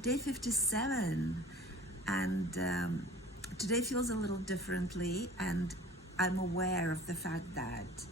day 57, and today feels a little differently, and I'm aware of the fact that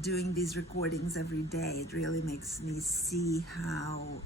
doing these recordings every day, it really makes me see how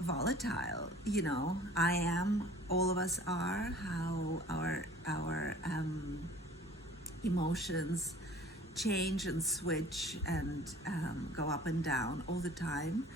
volatile I am, all of us are, how our emotions change and switch and go up and down all the time.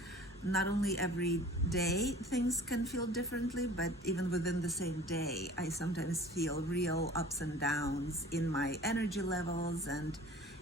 Not only every day things can feel differently, but even within the same day, I sometimes feel real ups and downs in my energy levels and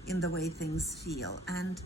in the way things feel. And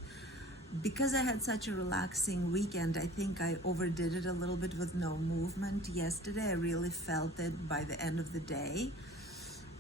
because I had such a relaxing weekend, I think I overdid it a little bit with no movement yesterday. I really felt it by the end of the day.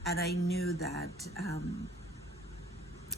And I knew that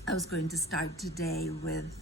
I was going to start today with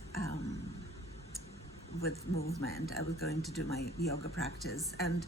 movement. I was going to do my yoga practice, and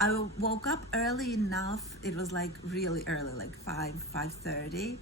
I woke up early enough. It was like really early, like 5:30,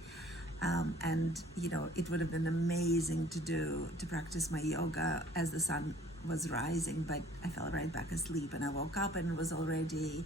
and it would have been amazing to practice my yoga as the sun was rising, but I fell right back asleep, and I woke up and it was already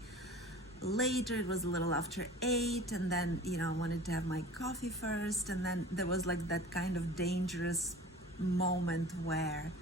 later. It was a little after 8, and then I wanted to have my coffee first, and then there was like that kind of dangerous moment where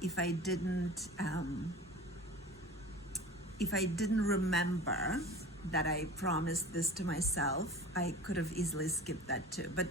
if I didn't remember that I promised this to myself, I could have easily skipped that too. But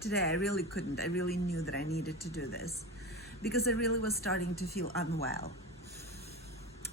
today I really couldn't. I really knew that I needed to do this because I really was starting to feel unwell.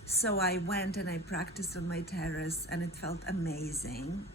So I went and I practiced on my terrace, and it felt amazing.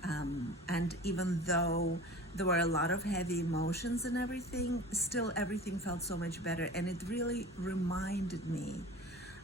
And even though there were a lot of heavy emotions and everything, still everything felt so much better. And it really reminded me,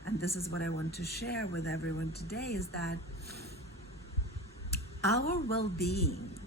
and this is what I want to share with everyone today, is that our well-being,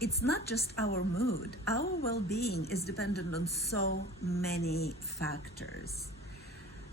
it's not just our mood. Our well-being is dependent on so many factors.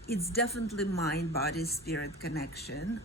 It's definitely mind, body, spirit connection.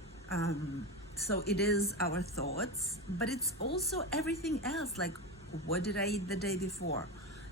So it is our thoughts, but it's also everything else. Like, what did I eat the day before?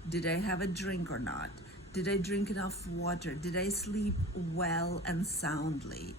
Did I have a drink or not? Did I drink enough water? Did I sleep well and soundly?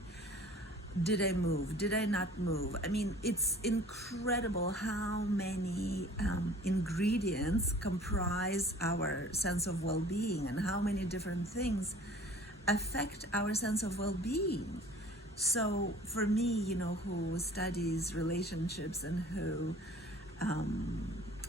Did I move? Did I not move? I mean, it's incredible how many ingredients comprise our sense of well-being, and how many different things affect our sense of well-being. So for me, who studies relationships and who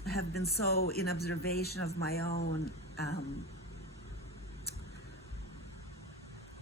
have been so in observation of my own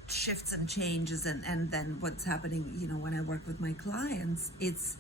shifts and changes, and then what's happening, when I work with my clients, it's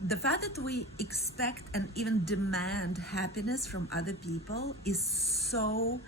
the fact that we expect and even demand happiness from other people is so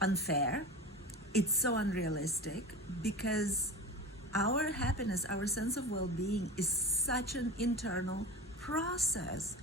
unfair. It's so unrealistic, because our happiness, our sense of well-being is such an internal process.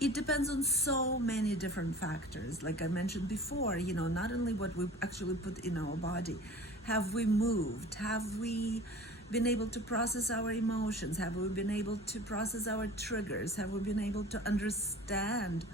It depends on so many different factors. Like I mentioned before, not only what we actually put in our body. Have we moved? Have we been able to process our emotions? Have we been able to process our triggers? Have we been able to understand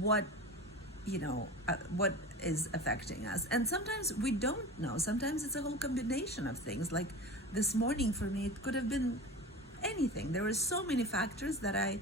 what is affecting us? And sometimes we don't know. Sometimes it's a whole combination of things. Like this morning for me, it could have been anything. There were so many factors that I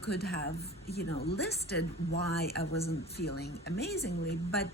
could have listed why I wasn't feeling amazingly. But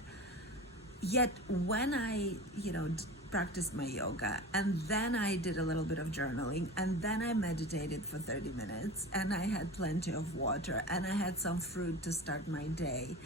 yet when I practiced my yoga, and then I did a little bit of journaling, and then I meditated for 30 minutes, and I had plenty of water, and I had some fruit to start my day,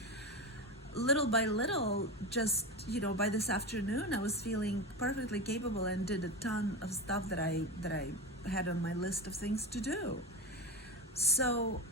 little by little, just by this afternoon, I was feeling perfectly capable and did a ton of stuff that I had on my list of things to do. So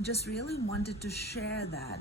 just really wanted to share that,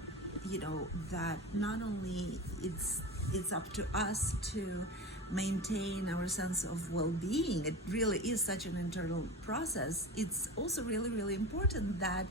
that not only it's up to us to maintain our sense of well-being. It really is such an internal process. It's also really, really important that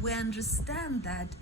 we understand that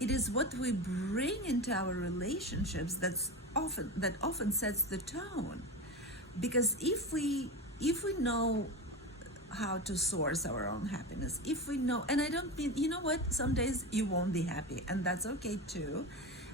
it is what we bring into our relationships that often sets the tone. Because if we know how to source our own happiness. If we know, and I don't mean, you know what, some days you won't be happy, and that's okay too,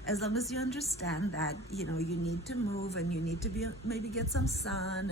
as long as you understand that, you know, you need to move and you need to be, maybe get some sun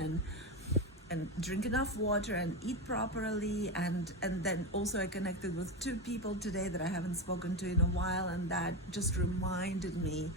and drink enough water and eat properly. And then also I connected with two people today that I haven't spoken to in a while, and that just reminded me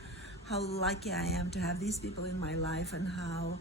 how lucky I am to have these people in my life, and how,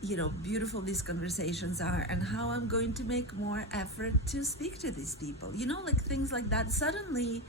you know, beautiful these conversations are, and how I'm going to make more effort to speak to these people, you know, like things like that. Suddenly,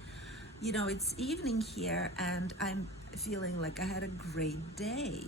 you know, it's evening here and I'm feeling like I had a great day.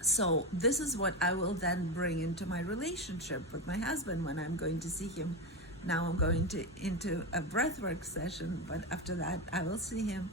So this is what I will then bring into my relationship with my husband when I'm going to see him. Now I'm going to into a breathwork session, but after that I will see him.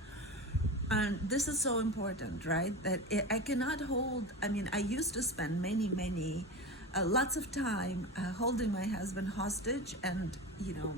And this is so important, right? That I cannot hold, I mean, I used to spend lots of time holding my husband hostage, and, you know,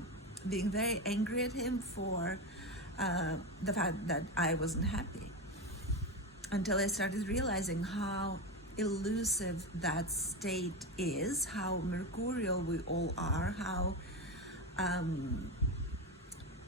being very angry at him for the fact that I wasn't happy, until I started realizing how elusive that state is, how mercurial we all are, how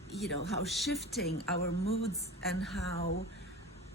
you know, how shifting our moods, and how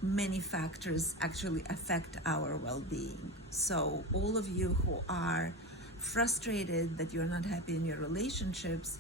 many factors actually affect our well-being. So all of you who are frustrated that you're not happy in your relationships,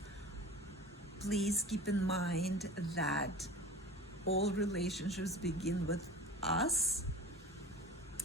please keep in mind that all relationships begin with us.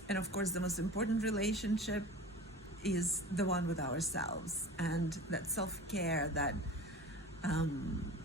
And of course, the most important relationship is the one with ourselves, and that self-care, that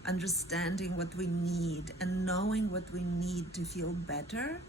understanding what we need and knowing what we need to feel better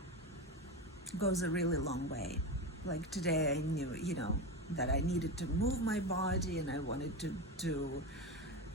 goes a really long way. Like today I knew, you know, that I needed to move my body, and I wanted to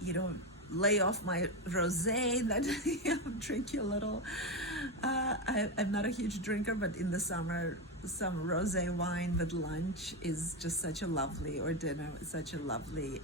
you know, lay off my rosé that I'm drinking a little. I'm not a huge drinker, but in the summer, some rosé wine with lunch is just such a lovely, or dinner, such a lovely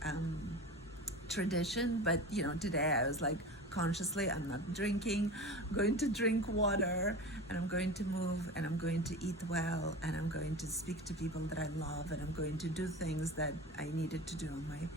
tradition. But, you know, today I was like, consciously, I'm not drinking. I'm going to drink water, and I'm going to move, and I'm going to eat well, and I'm going to speak to people that I love, and I'm going to do things that I needed to do on my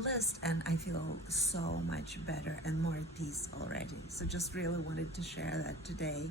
list, and I feel so much better and more at peace already. So just really wanted to share that today,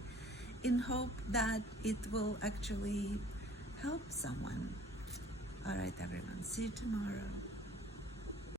in hope that it will actually help someone. All right, everyone, see you tomorrow.